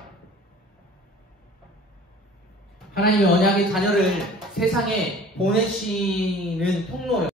하나님의 언약의 자녀를 세상에 보내시는 통로요.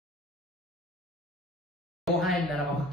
하나님 나라가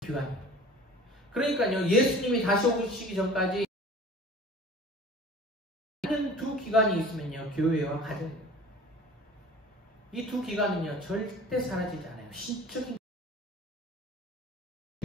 기간이에요. 그러니까요 예수님이 다시 오시기 전까지 두 기간이 있으면요 교회와 가정이에요. 이 두 기간은요 절대 사라지지 않아요. 신적인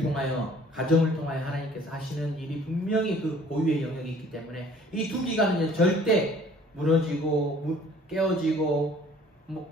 통하여 가정을 통하여 하나님께서 하시는 일이 분명히 그 고유의 영역이 있기 때문에 이 두 기간은요 절대 무너지고 깨어지고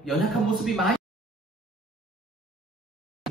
연약한 모습이 많이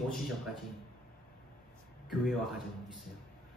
오시기 전까지 교회와 가정은 있어요.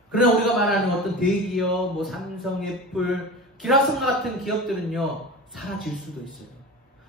그러나 우리가 말하는 어떤 대기업, 삼성, 애플, 기라성과 같은 기업들은요 사라질 수도 있어요.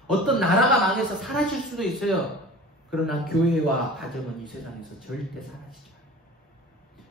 어떤 나라가 망해서 사라질 수도 있어요. 그러나 교회와 가정은 이 세상에서 절대 사라지지 않아요.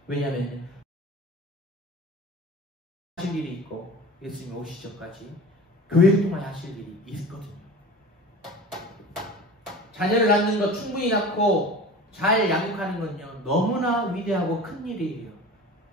왜냐하면 하실 일이 있고 예수님이 오시기 전까지 교회를 통해 하실 일이 있거든요. 자녀를 낳는 것 충분히 낳고 잘 양육하는 건요 너무나 위대하고 큰 일이에요.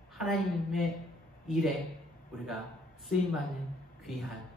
하나님의 일에 우리가 쓰임받는 귀한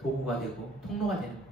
도구가 되고 통로가 되는 거예요.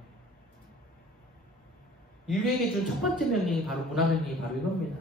인류에게 준 첫 번째 명령이 바로 문화명령이 바로 이겁니다.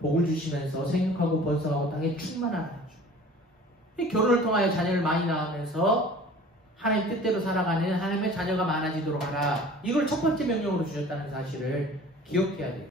복을 주시면서 생육하고 번성하고 땅에 충만하라 하죠. 결혼을 통하여 자녀를 많이 낳으면서 하나님 뜻대로 살아가는 하나님의 자녀가 많아지도록 하라. 이걸 첫 번째 명령으로 주셨다는 사실을 기억해야 돼요.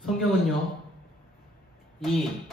성경은요 이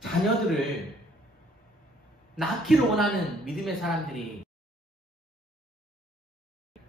자녀들을 낳기를 원하는 믿음의 사람들이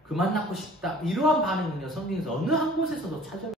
그만 낳고 싶다 이러한 반응은요 성경에서 어느 한 곳에서도 찾아요.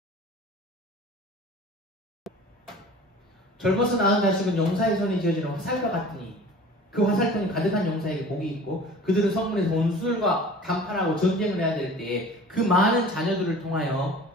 젊어서 낳은 자식은 용사의 손이 지어지는 화살과 같으니 그 화살통이 가득한 용사에게 복이 있고 그들은 성문에서 원수들과 간판하고 전쟁을 해야 될 때에 그 많은 자녀들을 통하여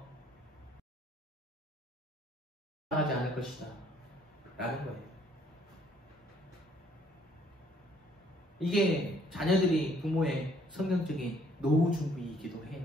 하지 않을 것이다 라는 거예요. 이게 자녀들이 부모의 성경적인 노후 준비이기도 해요.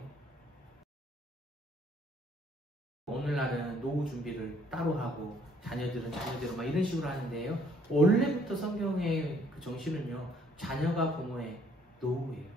오늘날은 노후 준비를 따로 하고 자녀들은 자녀대로 막 이런 식으로 하는데요. 원래부터 성경의 그 정신은요 자녀가 부모의 노후예요.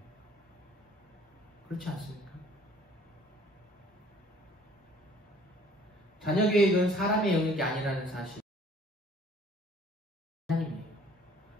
그렇지 않습니까? 자녀 계획은 사람의 영역이 아니라는 사실. 하나님이에요.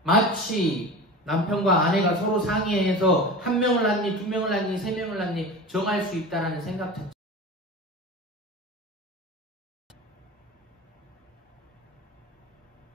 마치 남편과 아내가 서로 상의해서 한 명을 낳니, 두 명을 낳니, 세 명을 낳니 정할 수 있다는 생각 자체.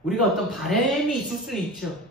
우리가 어떤 바람이 있을 수는 있죠.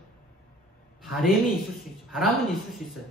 바람이 있을 수 있죠. 바람은 있을 수 있어요.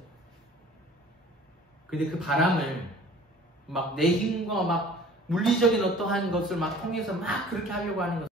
근데 그 바람을 막 내 힘과 막 물리적인 어떠한 것을 막 통해서 막 그렇게 하려고 하는 것.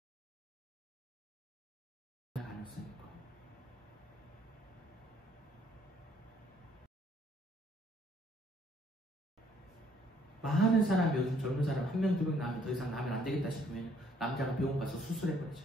많은 사람, 요즘 젊은 사람 한 명, 두 명 나면 더 이상 나면 안 되겠다 싶으면 남자가 병원 가서 수술해버리죠.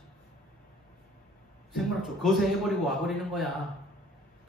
생물학적으로 거세 해버리고 와버리는 거야.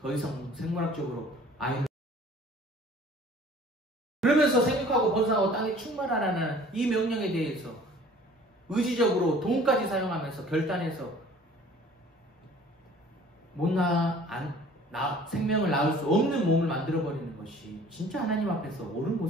더 이상 생물학적으로 아이를. 그러면서 생육하고 번성하고 땅에 충만하라는 이 명령에 대해서 의지적으로 돈까지 사용하면서 결단해서 생명을 낳을 수 없는 몸을 만들어버리는 것이 진짜 하나님 앞에서 옳은 모습.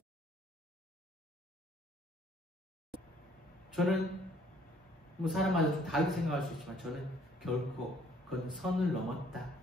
저는 뭐 사람마다 좀 다르게 생각할 수 있지만 저는 결코 그건 선을 넘었다.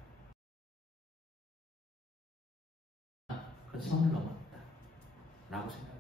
그건 선을 넘었다. 라고 생각해요.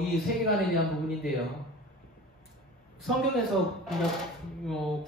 이 세계관에 대한 부분인데요. 성경에서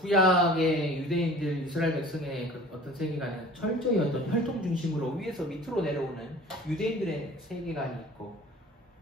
구약의 유대인들, 이스라엘 백성의 그 어떤 세계관은 철저히 어떤 혈통 중심으로 위에서 밑으로 내려오는 유대인들의 세계관이 있고,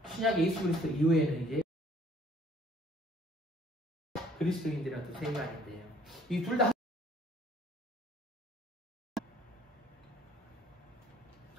신약의 예수 그리스도 이후에는 이제 그리스도인들의 어떤 세계관인데요. 이 둘 다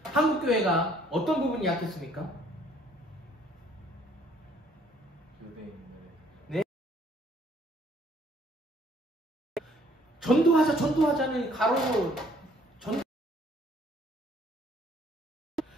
한국 교회가 어떤 부분이 약했습니까? 네. 전도하자는 가로로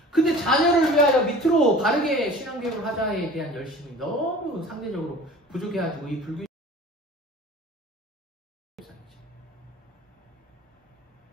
근데 자녀를 위하여 밑으로 바르게 신앙교육을 하자에 대한 열심이 너무 상대적으로 부족해가지고 이 불교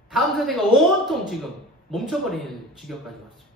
다음 세대가 온통 지금 멈춰버리는 지경까지 왔어요.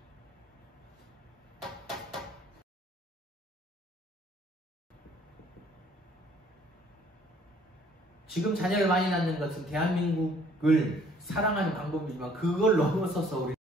지금 자녀를 많이 낳는 것은 대한민국을 사랑하는 방법이지만 그걸 넘어서서 우리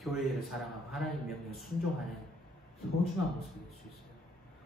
교회를 사랑하고 하나님 명령에 순종하는 소중한 모습이 될 수 있어요.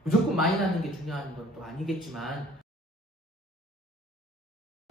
무조건 많이 낳는 게 중요한 건 또 아니겠지만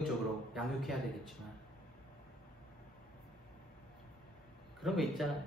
적으로 양육해야 되겠지만 그런 거 있잖아요.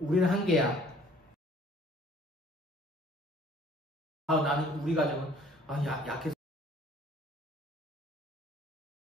우리는 한계야. 나는 우리 가정은 약해서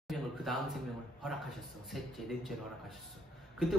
생명을 그 다음 생명을 허락하셨어. 셋째, 넷째를 허락하셨어. 그때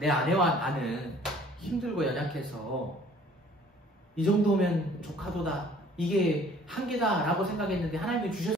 내 아내와 나는 힘들고 연약해서 이 정도면 조카도다. 이게 한계다라고 생각했는데 하나님이 주셨어.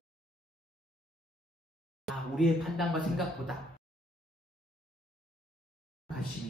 우리의 판단과 생각보다 하시니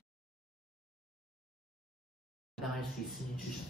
감당할 수 있으니 주셨어.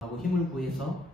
하고 힘을 구해서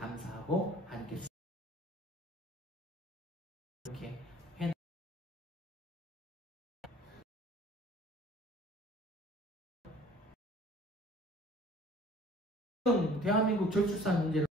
감사하고 함께 이렇게 해. 대한민국 저출산 문제로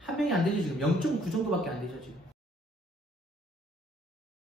한 명이 안 되죠. 지금 0.9 정도밖에 안 되죠. 지금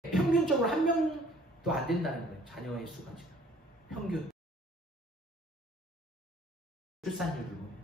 평균적으로 한 명도 안 된다는 거예요. 자녀의 수가 지금 평균 출산율을 보면.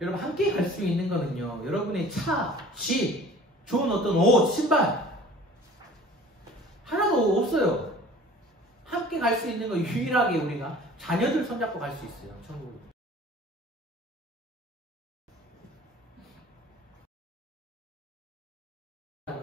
여러분 함께 갈 수 있는 거는요. 여러분의 차, 집, 좋은 어떤 옷, 신발 하나도 없어요. 함께 갈 수 있는 거 유일하게 우리가 자녀들 손잡고 갈 수 있어요. 천국으로.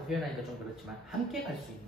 표현하니까 좀 그렇지만 함께 갈 수 있는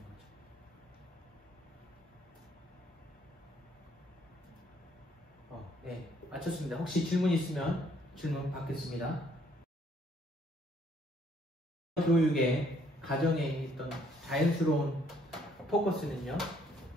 거죠. 네, 마쳤습니다. 혹시 질문 있으면 질문 받겠습니다. 교육의 가정에 있던 자연스러운 포커스는요.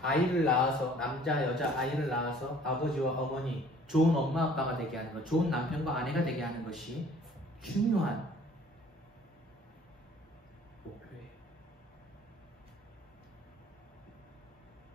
아이를 낳아서 남자 여자 아이를 낳아서 아버지와 어머니 좋은 엄마 아빠가 되게 하는 것, 좋은 남편과 아내가 되게 하는 것이 중요한 목표예요.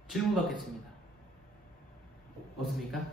질문 받겠습니다. 없습니까?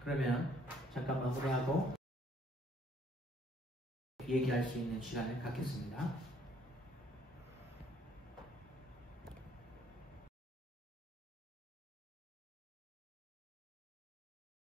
그러면 잠깐 마무리하고 얘기할 수 있는 시간을 갖겠습니다.